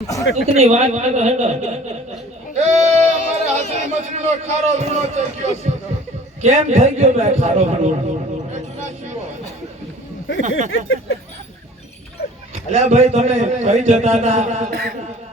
इतनी बात तो है तो ए हमारे हासिल मछली નો ખારો લૂણો થઈ ગયો છે કેમ થઈ ગયો બે ખારો લૂણો અલ્યા ભાઈ તમે કઈ જતા હતા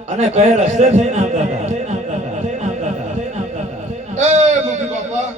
અને કઈ રસ્તે થઈને આવતા હતા એ મુખી બાપા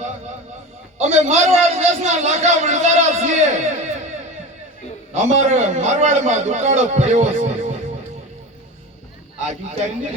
અમે મારવાડ દેશના લાખા વણજારા છીએ અમારે મારવાડમાં દુકાળો પડ્યો છે આજી કરીને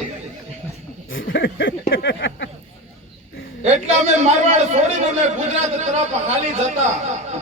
એટલે અમે મારવાડ છોડીને અમે ગુજરાત તરફ હાલી જતા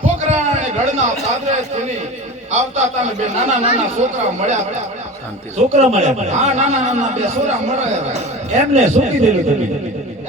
પોખરા અને ગઢના સાદરે સુધી આવતા હતા ને બે નાના નાના છોકરા મળ્યા હતા છોકરા મળ્યા હા નાના નાના બે છોકરા મળ્યા એમને શું કીધેલું તમે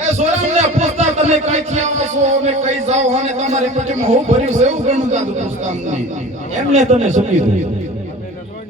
એ છોકરાને પૂછતા તમે કઈથી આવો છો અને કઈ જાઓ અને તમારી પેટીમાં હું ભર્યું છે એવું ઘણું દાદુ પૂછતા અમને એમને તમે શું કીધું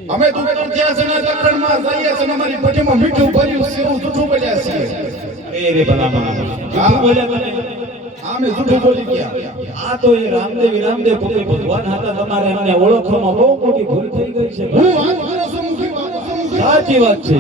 અમે તો જ્યાં છે ને દક્ષિણમાં જઈએ છે ને અમારી પેટીમાં મીઠું ભર્યું છે એવું જૂઠું બોલ્યા છીએ એ રે ભલામણ જૂઠું બોલ્યા તમે અમે જૂઠું બોલી ગયા આ તો એ રામદેવ પોતે ભગવાન હતા તમારે એમને ઓળખવામાં બહુ મોટી ભૂલ થઈ ગઈ છે હું વાત કરો છું મુખી બાપો સાચી વાત છે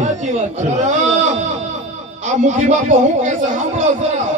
આ મુખી બાપો હું કહે છે સાંભળો જરા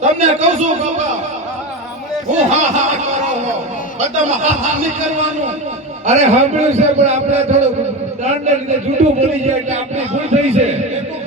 તમને કહું છું બાપા હું હા હા કરો બધામાં હા હા નહીં કરવાનું અરે સાંભળ્યું છે પણ આપણે થોડું દાંડને લીધે જૂઠું બોલી જાય કે આપણી ભૂલ થઈ છે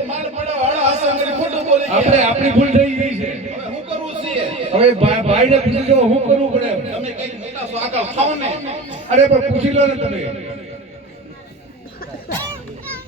માર પડો હળા હસા કરી ખોટું બોલી આપણે આપણી ભૂલ થઈ ગઈ છે હું કરું છીએ હવે ભાઈને પૂછી જો હું કરવું પડે તમે કઈ મોટા છો આગળ થાઓ ને અરે પણ પૂછી લો ને તમે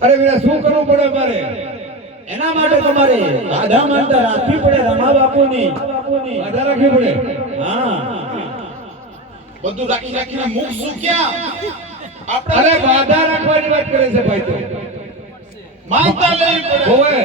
અરે વીરા શું કરવું પડે મારે એના માટે તમારે રાધા માતા રાખવી પડે રમા બાપુની આધાર રાખવી પડે હા બધું રાખી રાખીને મુખ શું ક્યાં અરે બાધા રાખવાની વાત કરે છે ભાઈ તો માનતા લેવી પડે હોવે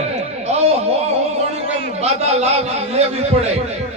ઓહો હું જાણું કે બાધા લેવી પડે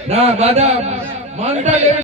ના બાધા માનતા લેવી